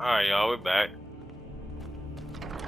Alright, y'all, we're back.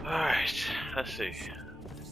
Alright, let's see.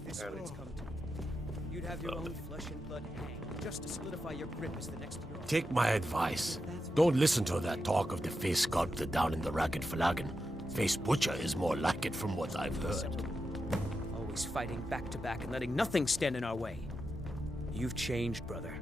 This what it's come to. You'd have your own flesh and blood hanged just to solidify your grip as the next hero. Take my advice. Don't listen to that talk of the face sculptor down in the ragged flagon. Face butcher is more like it from what I've heard. Always fighting back to back and letting nothing stand in our way. You've changed, brother.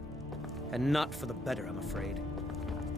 And not for the better, I'm afraid.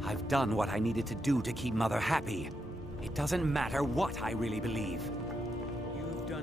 I've done what I needed to do to keep Mother happy. It doesn't matter what I really believe.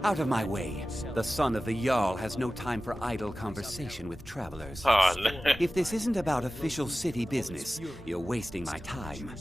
Out of my way. The son of the Jarl has no time for idle conversation with travelers. Oh, no. If this isn't about official city business, you're wasting my time.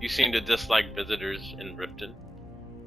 You seem to dislike visitors in Riften.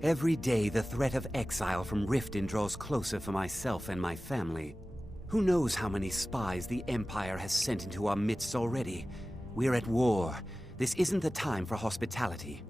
Every day, the threat of exile from Riften draws closer for myself and my family. Who knows how many spies the Empire has sent into our midst already? We're at war. This isn't the time for hospitality.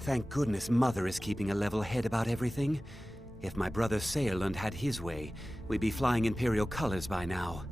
Thank goodness Mother is keeping a level head about everything. If my brother Saerlund had his way, we'd be flying Imperial colors by now.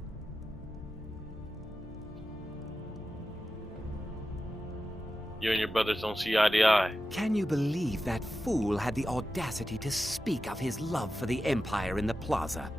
You and your brothers don't see eye to eye. Can you believe that fool had the audacity to speak of his love for the Empire in the plaza?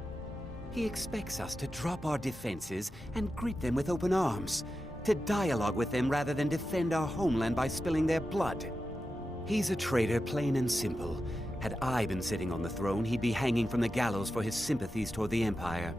He expects us to drop our defenses and greet them with open arms, to dialogue with them rather than defend our homeland by spilling their blood. He's a traitor, plain and simple. Had I been sitting on the throne, he'd be hanging from the gallows for his sympathies toward the Empire.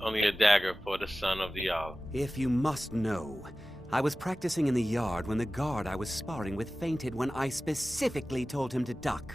Only a dagger for the son of the Jarl. If you must know, I was practicing in the yard when the guard I was sparring with fainted when I specifically told him to duck.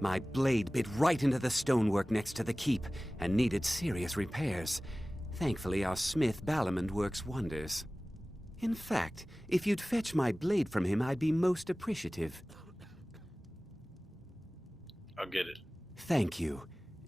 My blade bit right into the stonework next to the keep and needed serious repairs. Thankfully, our smith Balamond works wonders. In fact, if you'd fetch my blade from him, I'd be most appreciative. I'll get it. Thank you.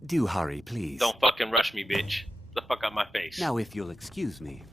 Do hurry, please. Don't fucking rush me, bitch. Get the fuck out my face. Now, if you'll excuse me.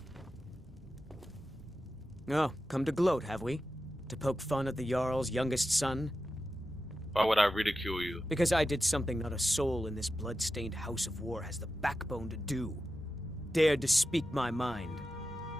Oh, come to gloat, have we? To poke fun at the Jarl's youngest son? Why would I ridicule you? Because I did something not a soul in this blood-stained house of war has the backbone to do. Dared to speak my mind.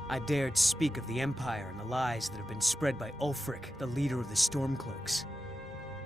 I dared speak of the Empire and the lies that have been spread by Ulfric, the leader of the Stormcloaks.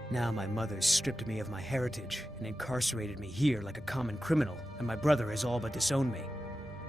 Now my mother's stripped me of my heritage and incarcerated me here like a common criminal, and my brother has all but disowned me.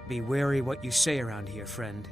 Be wary what you say around here, friend.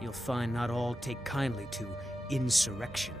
You'll find not all take kindly to insurrection.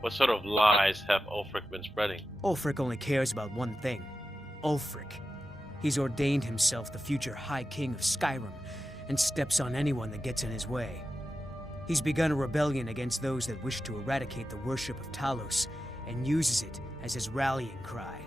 What sort of lies have Ulfric been spreading? Ulfric only cares about one thing. Ulfric. He's ordained himself the future High King of Skyrim, and steps on anyone that gets in his way. He's begun a rebellion against those that wish to eradicate the worship of Talos, and uses it as his rallying cry.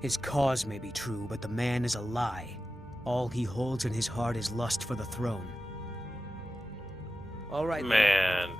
His cause may be true, but the man is a lie. All he holds in his heart is lust for the throne. All right, man.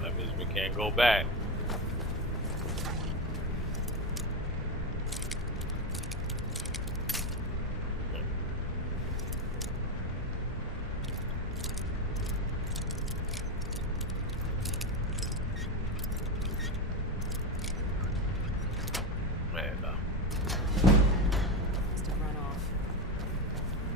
That means we can't go back.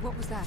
What was that?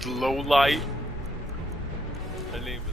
Slow light. My name is.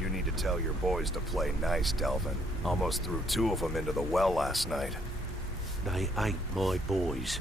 You need to tell your boys to play nice, Delvin. Almost threw 2 of them into the well last night. They ain't my boys.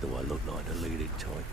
Though I look like the leading type.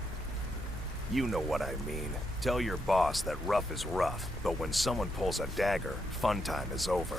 You know what I mean. Tell your boss that rough is rough, but when someone pulls a dagger, fun time is over.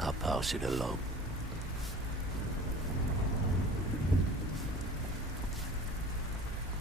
I'll pass it along.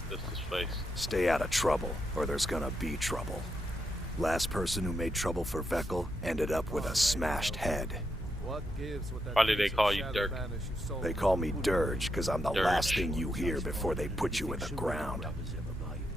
This is face. Stay out of trouble, or there's gonna be trouble. Last person who made trouble for Veckel ended up with a smashed head. Why do they call you Dirk? They call me Dirge, because I'm the Dirge. last thing you hear before they put you in the ground.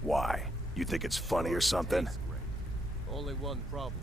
Why? You think it's funny or something? Only one problem.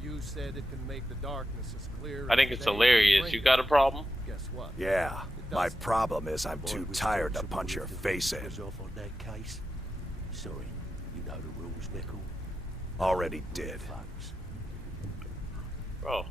You said it can make the darkness as clear. I think it's hilarious. You got a problem? Guess what? Yeah, My problem is I'm too tired to punch your face in. Off on that case. Sorry, you know the rules, Veckle. Already did. Bro,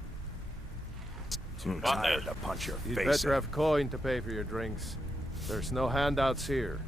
Too What tired the- to punch your You'd face better in. have coin to pay for your drinks. There's no handouts here.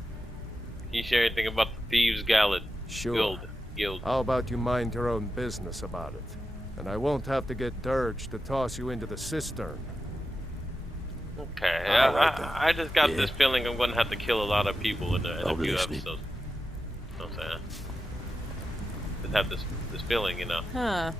can you share anything about the Thieves' Guild? Sure. Guild. How about you mind your own business about it? And I won't have to get Dirge to toss you into the cistern. Okay, All right, then. I just got Yeah. this feeling I'm gonna have to kill a lot of people in a I'm few listening. episodes. You know what I'm saying? Just have this feeling, you know. Huh.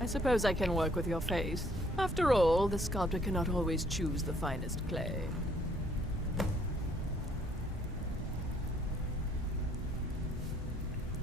I suppose I can work with your face. After all, the sculptor cannot always choose the finest clay.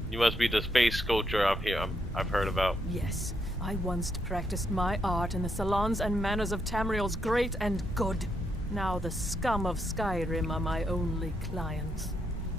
You must be the space sculptor up here. I've heard about. Yes, I once practiced my art in the salons and manners of Tamriel's great and good. Now the scum of Skyrim are my only clients.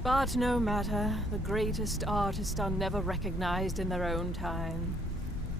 But no matter, the greatest artists are never recognized in their own time.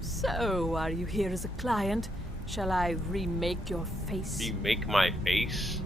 So, are you here as a client? Shall I remake your face? Remake my face?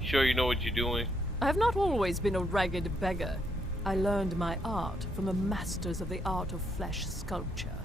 You sure you know what you're doing? I have not always been a ragged beggar. I learned my art from the masters of the art of flesh sculpture.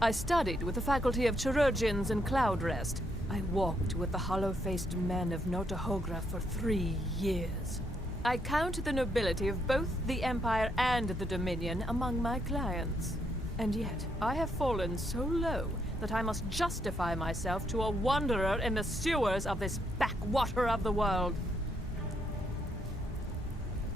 I studied with the faculty of chirurgeons in Cloudrest. I walked with the hollow-faced men of Notahogra for 3 years. I count the nobility of both the Empire and the Dominion among my clients. And yet, I have fallen so low that I must justify myself to a wanderer in the sewers of this backwater of the world.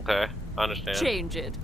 Okay, I understand. Change it.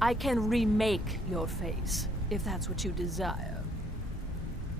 I can remake your face, if that's what you desire.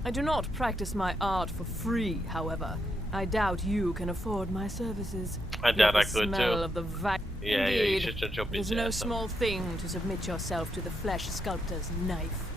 I do not practice my art for free, however. I doubt you can afford my services. I doubt Yet I the could, smell too. of the Yeah, you Indeed, should just open it is his no ass up. small thing to submit yourself to the flesh sculptor's knife.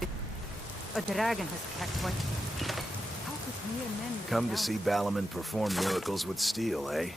A dragon has attacked one. How could mere men... Come to see Balaman perform miracles with steel, eh?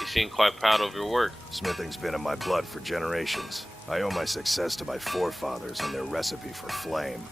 You seem quite proud of your work. Smithing's been in my blood for generations. I owe my success to my forefathers and their recipe for flame.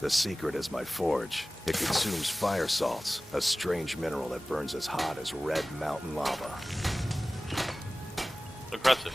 The secret is my forge. It consumes fire salts, a strange mineral that burns as hot as red mountain lava. Impressive.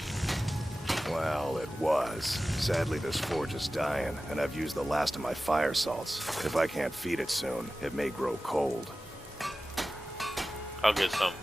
Well, it was. Sadly, this forge is dying, and I've used the last of my fire salts. If I can't feed it soon, it may grow cold. I'll get some.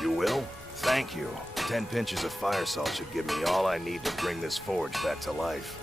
You will? Thank you. 10 pinches of fire salt should give me all I need to bring this forge back to life.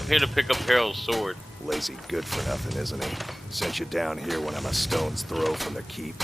I'm here to pick up Harold's sword. Lazy good for nothing, isn't he? Sent you down here when I'm a stone's throw from the keep.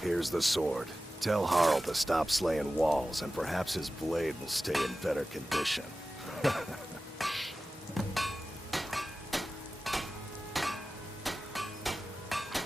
Here's the sword. Tell Harald to stop slaying walls, and perhaps his blade will stay in better condition.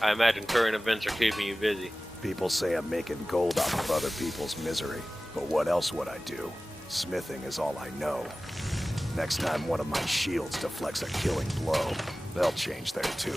I imagine current events are keeping you busy. People say I'm making gold off of other people's misery, but what else would I do? Smithing is all I know. Next time one of my shields deflects a killing blow, they'll change their tune.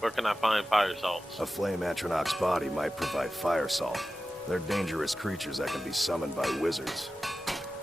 Where can I find fire salts? A flame Atronach's body might provide fire salt. They're dangerous creatures that can be summoned by wizards.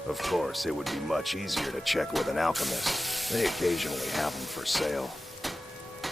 Of course, it would be much easier to check with an alchemist. They occasionally have them for sale.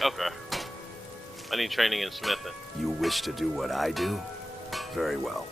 Okay. I need training in smithing. You wish to do what I do? Very well.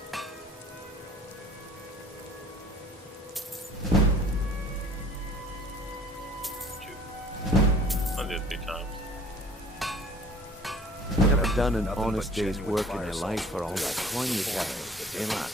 Shoot. I'll do it 3 times. Never done an Nothing honest but day's genuine work in fire your salt. life for all that coin you got. Hey, lad.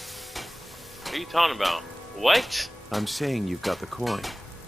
What are you talking about? What? I'm saying you've got the coin,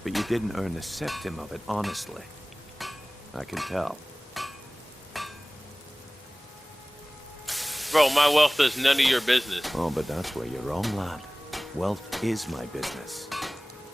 but you didn't earn a septim of it honestly. I can tell. Bro, my wealth is none of your business. Oh, but that's where you're wrong, lad. Wealth is my business.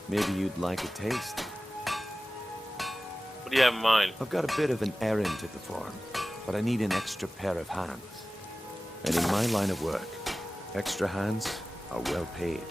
Maybe you'd like a taste. What do you have in mind? I've got a bit of an errand to perform, but I need an extra pair of hands. And in my line of work, extra hands are well paid.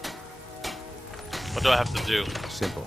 What do I have to do? Simple.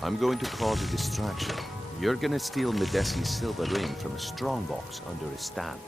I'm going to cause a distraction. You're gonna steal Medesi's silver ring from a strongbox under his stand.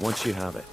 Once you have it,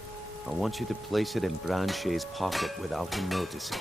I want you to place it in Branche's pocket without him noticing.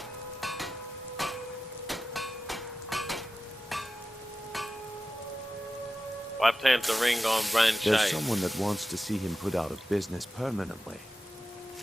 Why plant the ring on Branche? There's someone that wants to see him put out of business permanently.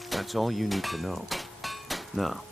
That's all you need to know. Now,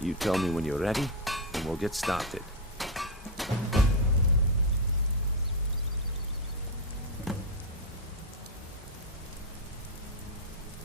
you tell me when you're ready, and we'll get started.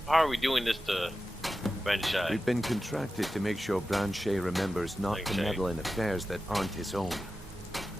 How are we doing this to Branche? We've been contracted to make sure Branche remembers not to meddle in affairs that aren't his own.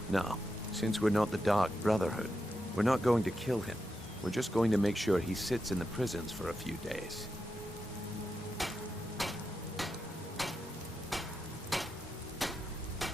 Now, since we're not the Dark Brotherhood, we're not going to kill him. We're just going to make sure he sits in the prisons for a few days.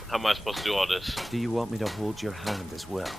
How am I supposed to do all this? Do you want me to hold your hand as well?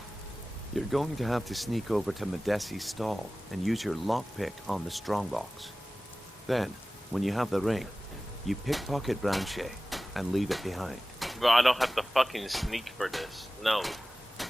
You're going to have to sneak over to Medesi's stall and use your lockpick on the strongbox. Then, when you have the ring, you pickpocket Branche and leave it behind. Bro, I don't have to fucking sneak for this. No.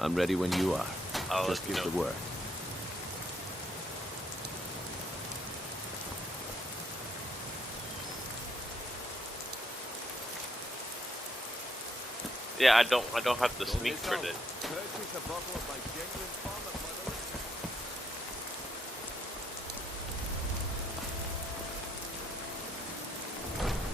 I'm ready when you are. I'll Just let give you the know. word. Yeah, I don't have to sneak for this.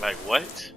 Like what?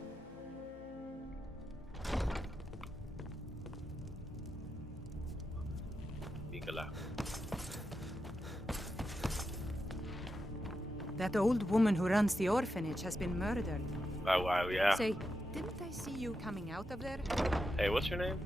Nicola. That old woman who runs the orphanage has been murdered. Oh wow, yeah. Say, didn't I see you coming out of there? Hey, what's your name?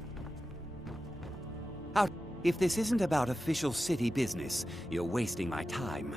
If this isn't about official city business, you're wasting my time.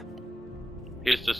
Here's the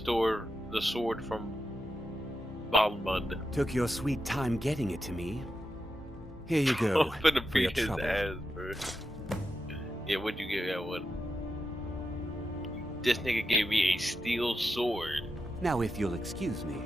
sword from Balmud. Took your sweet time getting it to me. Here you go. I'm gonna for your beat his trouble. ass, bro. Yeah, what'd you give that one? This nigga gave me a steel sword. Now, if you'll excuse me.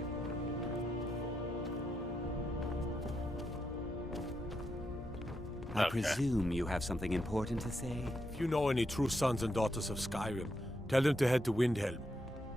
I Okay. presume you have something important to say? If you know any true sons and daughters of Skyrim, tell them to head to Windhelm.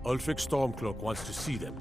Ulfric Stormcloak wants to see them.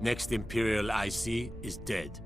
Next Imperial I see is dead.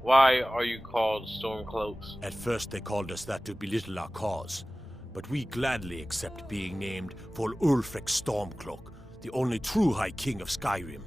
Why are you called Stormcloaks? At first they called us that to belittle our cause, but we gladly accept being named for Ulfric Stormcloak, the only true High King of Skyrim.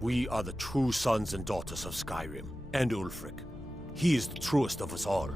We are the true sons and daughters of Skyrim, and Ulfric. He is the truest of us all.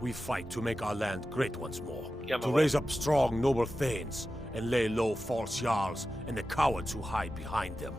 We fight to make our land great once more, Yeah, to my raise up strong, noble thanes, and lay low false jarls and the cowards who hide behind them.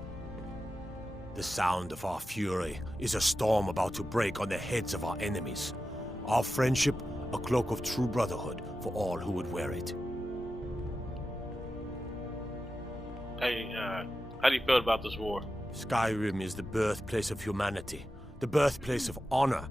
The sound of our fury is a storm about to break on the heads of our enemies. Our friendship, a cloak of true brotherhood for all who would wear it. Hey, how do you feel about this war? Skyrim is the birthplace of humanity, the birthplace of honor,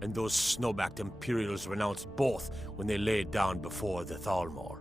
and those snow-backed Imperials renounced both when they laid down before the Thalmor.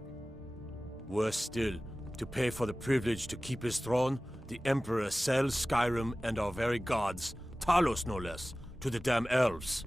Worse still, to pay for the privilege to keep his throne, the Emperor sells Skyrim and our very gods, Talos no less, to the damn elves.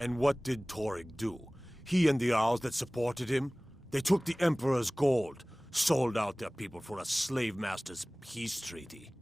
And what did Torygg do? He and the Jarls that supported him? They took the Emperor's gold, sold out their people for a slave master's peace treaty.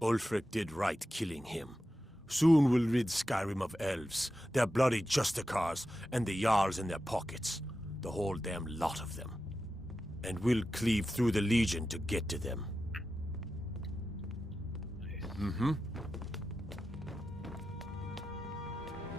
Ulfric did right killing him. Soon we'll rid Skyrim of elves, their bloody justicars, and the Jarls in their pockets. The whole damn lot of them. And we'll cleave through the Legion to get to them. Mm-hmm.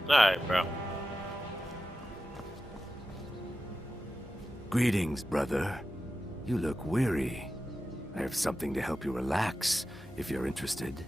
Alright, bro. Greetings, brother. You look weary. I have something to help you relax, if you're interested.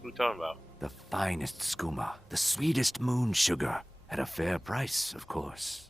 What are you talking about? The finest skooma, the sweetest moon sugar, at a fair price, of course.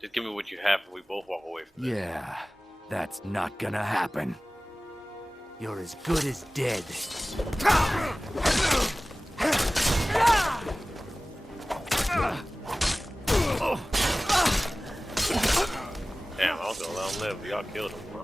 Just give me what you have and we both walk away from this. Yeah, that's not gonna happen. You're as good as dead. Damn, I was gonna let him live, but y'all killed him, huh?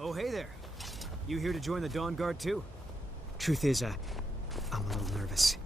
Oh, hey there. You here to join the Dawnguard too? Truth is, I'm a little nervous.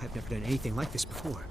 I've never done anything like this before.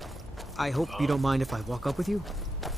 I hope you don't mind if I walk up with you?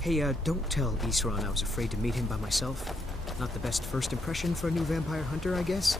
Hey, don't tell Isran I was afraid to meet him by myself. Not the best first impression for a new vampire hunter, I guess?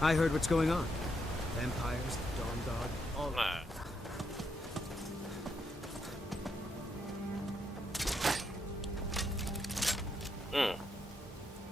I heard what's going on. Vampires, the Dawnguard, all that.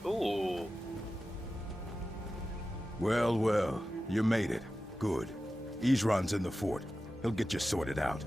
Ooh. Well, well, you made it. Good. Isran's in the fort. He'll get you sorted out.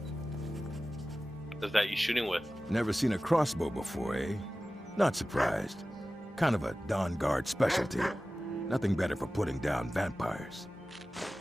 What's that you shooting with? Never seen a crossbow before, eh? Not surprised. Kind of a Dawnguard specialty. Nothing better for putting down vampires.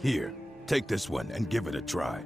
Here, take this one and give it a try.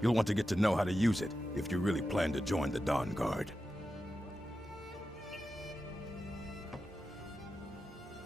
You'll want to get to know how to use it if you really plan to join the Dawnguard.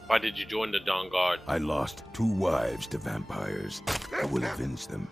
Why did you join the Dawnguard? I lost 2 wives to vampires. I will avenge them.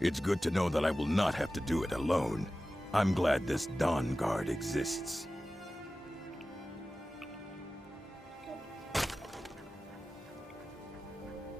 It's good to know that I will not have to do it alone. I'm glad this Dawnguard exists.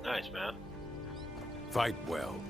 Nice, man. Fight well.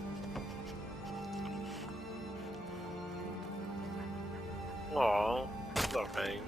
Aw, love pain.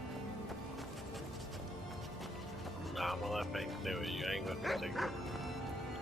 Nah, I'm gonna let things do it. You ain't gonna take it.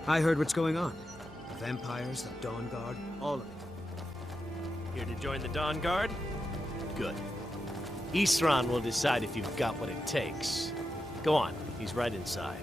I heard what's going on. The vampires, the Dawnguard, all of it. Here to join the Dawnguard? Good. Isran will decide if you've got what it takes. Go on, he's right inside.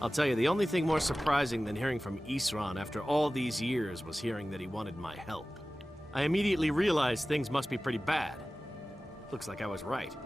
I'll tell you, the only thing more surprising than hearing from Isran after all these years was hearing that he wanted my help. I immediately realized things must be pretty bad. Looks like I was right.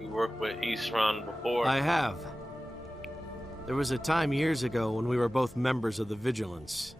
You worked with Isran before? I have. There was a time years ago when we were both members of the Vigilance,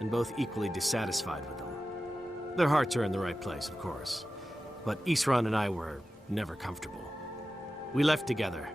and both equally dissatisfied with them. Their hearts are in the right place, of course, but Isran and I were never comfortable. We left together,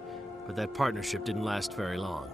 but that partnership didn't last very long.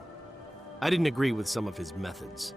I didn't agree with some of his methods.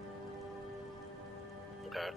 Okay.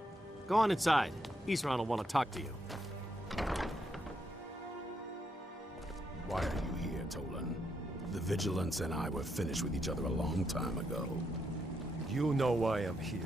Go on inside. Isran will want to talk to you. Why are you here, Tolan? The Vigilance and I were finished with each other a long time ago. You know why I'm here.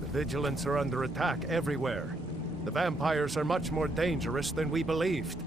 The Vigilance are under attack everywhere. The vampires are much more dangerous than we believed.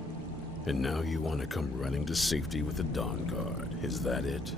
And now you want to come running to safety with the Dawnguard, is that it?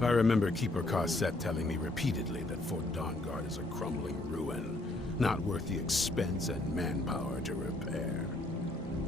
I remember Keeper Carset telling me repeatedly that Fort Dawnguard is a crumbling ruin, not worth the expense and manpower to repair.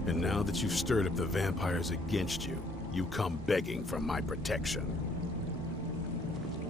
And now that you've stirred up the vampires against you, you come begging for my protection.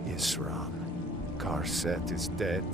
Isran. Carset is dead.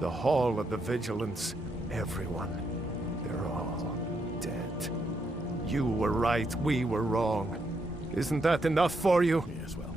The Hall of the Vigilance, everyone. They're all dead. You were right, we were wrong. Isn't that enough for you? Yes, well,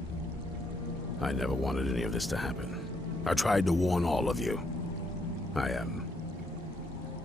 I never wanted any of this to happen. I tried to warn all of you. I am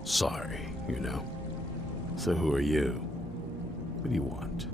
sorry, you know. So who are you? What do you want?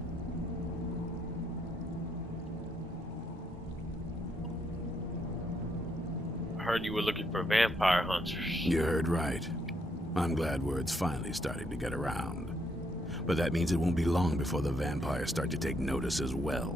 I heard you were looking for vampire hunters. You heard right. I'm glad word's finally starting to get around. But that means it won't be long before the vampires start to take notice as well.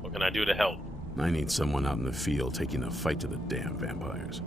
What can I do to help? I need someone out in the field taking the fight to the damn vampires,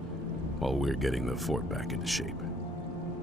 while we're getting the fort back into shape.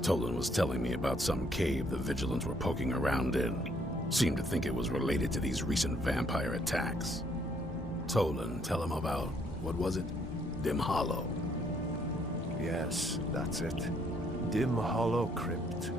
Tolan was telling me about some cave the Vigilants were poking around in. Seemed to think it was related to these recent vampire attacks. Tolan, tell him about, what was it? Dim Hollow. Yes, that's it. Dim Hollow Crypt.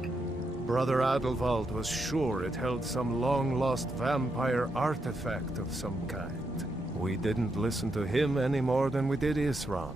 Brother Adelwald was sure it held some long-lost vampire artifact of some kind. We didn't listen to him any more than we did Isran.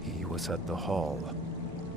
He was at the hall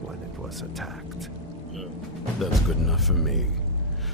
when it was attacked. That's good enough for me.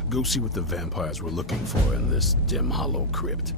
Go see what the vampires were looking for in this dim hollow crypt.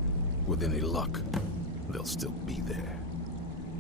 With any luck, they'll still be there.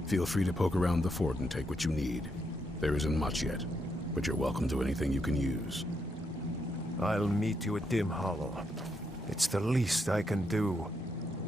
Feel free to poke around the fort and take what you need. There isn't much yet, but you're welcome to anything you can use. I'll meet you at Dim Hollow. It's the least I can do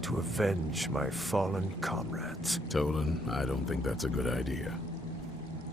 to avenge my fallen comrades. Tolan, I don't think that's a good idea.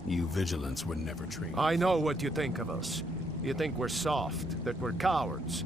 You vigilants were never trained. I know what you think of us. You think we're soft, that we're cowards.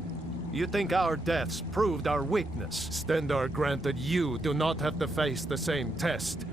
You think our deaths proved our weakness. Stendarr granted you do not have to face the same test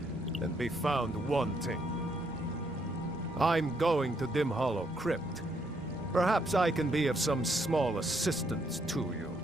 and be found wanting. I'm going to Dim Hollow Crypt. Perhaps I can be of some small assistance to you.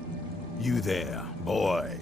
You there, boy.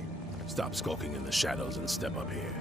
Stop skulking in the shadows and step up here.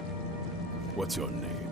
What's your name?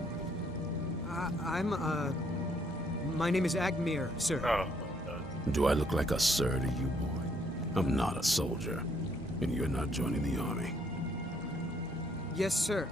My name is Agmir, sir. Oh. Do I look like a sir to you, boy? I'm not a soldier, and you're not joining the army. Yes, sir.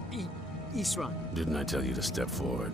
Isran. Didn't I tell you to step forward?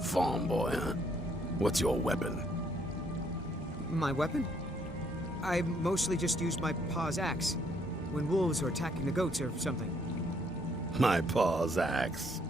Farm boy, huh? What's your weapon? My weapon? I mostly just use my paw's axe when wolves are attacking the goats or something. My paw's axe.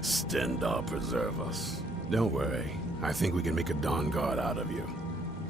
Stendarr preserve us. Don't worry. I think we can make a Dawnguard out of you.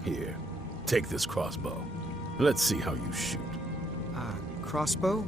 Here, take this crossbow. Let's see how you shoot. Crossbow?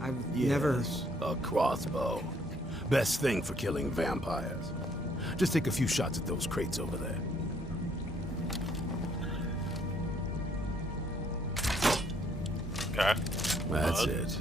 I've Yes, never... a crossbow. Best thing for killing vampires. Just take a few shots at those crates over there. Okay. That's it.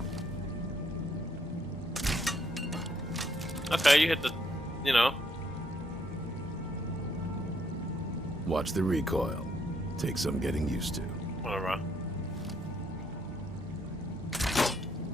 Okay, you hit the, you know. Watch the recoil. Take some getting used to. Whatever.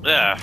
Yeah.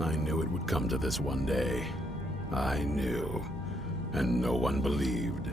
I knew it would come to this one day. I knew. And no one believed.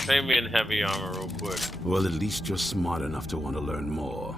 Train me in heavy armor real quick. Well, at least you're smart enough to want to learn more.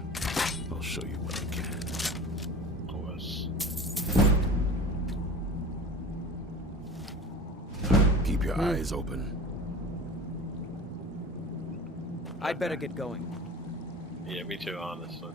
I'll show you what I can. Of course. Keep your eyes open. I'd better get going. Yeah, me too, honestly.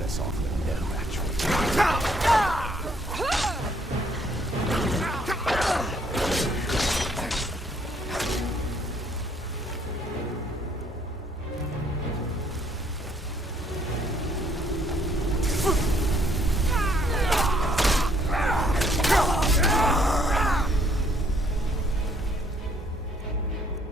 Less often than no, actually.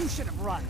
You should have run.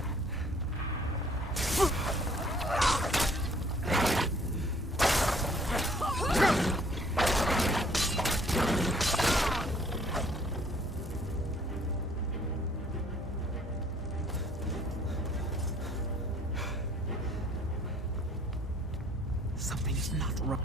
Something's not right.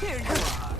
Here you are.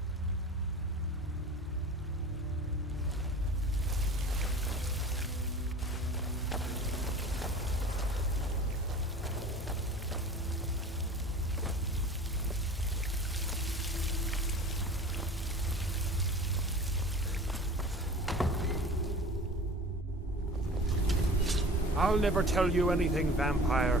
I'll never tell you anything, vampire.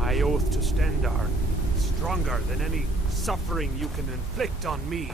I oath to Stendarr, stronger than any suffering you can inflict on me.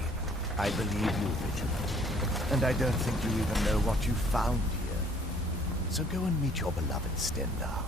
I believe you, Vigilant. And I don't think you even know what you found here. So go and meet your beloved Stendarr.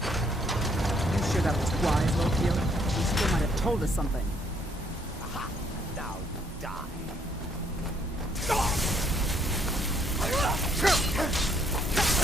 You sure that was wise, Lokiel? You still might have told us something. Aha! Now die.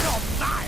You're mine!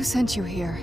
Who sent you here?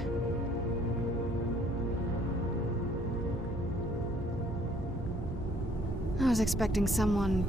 I was expecting someone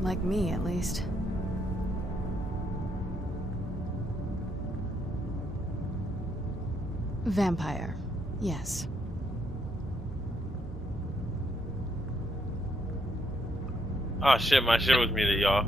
like me, at least. Vampire, yes. Oh shit, my shit was muted, y'all.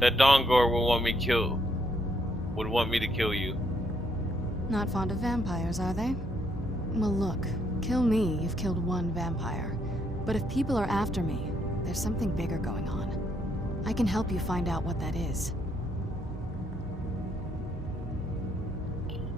That Dawnguard would want me killed. Would want me to kill you. Not fond of vampires, are they? Well, look. Kill me, you've killed one vampire. But if people are after me, there's something bigger going on. I can help you find out what that is.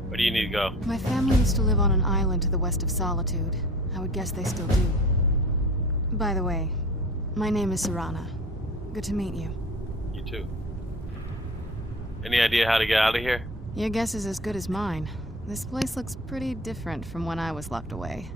Where do you need to go? My family used to live on an island to the west of Solitude. I would guess they still do. By the way, my name is Serana. Good to meet you. You too. Any idea how to get out of here? Your guess is as good as mine. This place looks pretty different from when I was locked away.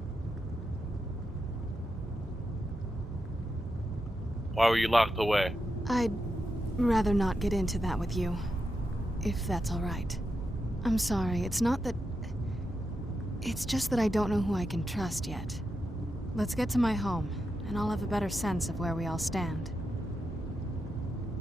Why were you locked away? I'd rather not get into that with you, if that's all right. I'm sorry, it's not that... It's just that I don't know who I can trust yet. Let's get to my home, and I'll have a better sense of where we all stand.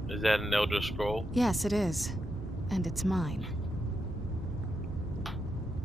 Is that an Elder Scroll? Yes, it is. And it's mine.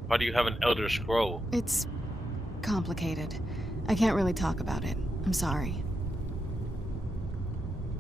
Why do you have an Elder Scroll? It's complicated. I can't really talk about it. I'm sorry.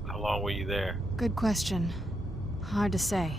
How long were you there? Good question. Hard to say.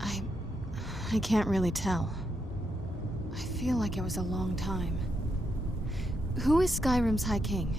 I can't really tell. I feel like it was a long time. Who is Skyrim's High King?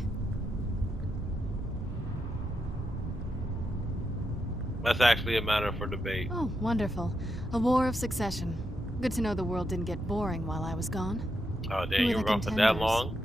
That's actually a matter for debate. Oh, wonderful. A war of succession. Good to know the world didn't get boring while I was gone. Oh, damn, you were gone for that long?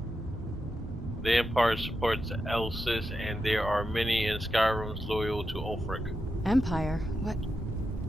The Empire supports Elsis, and there are many in Skyrim's loyal to Ulfric. Empire?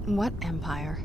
What Empire?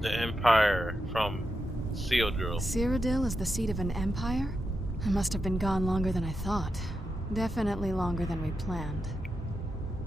The Empire from Cyrodiil. Cyrodiil is the seat of an empire? I must have been gone longer than I thought. Definitely longer than we planned.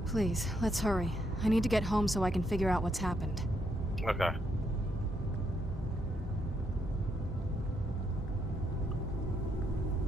Please, let's hurry. I need to get home so I can figure out what's happened. Okay.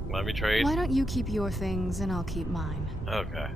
Let me trade. Why don't you keep your things and I'll keep mine? Okay.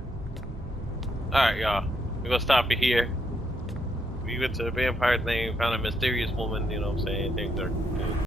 Alright, y'all. We're gonna stop it here. We went to the vampire thing, found a mysterious woman, you know what I'm saying? Things are good.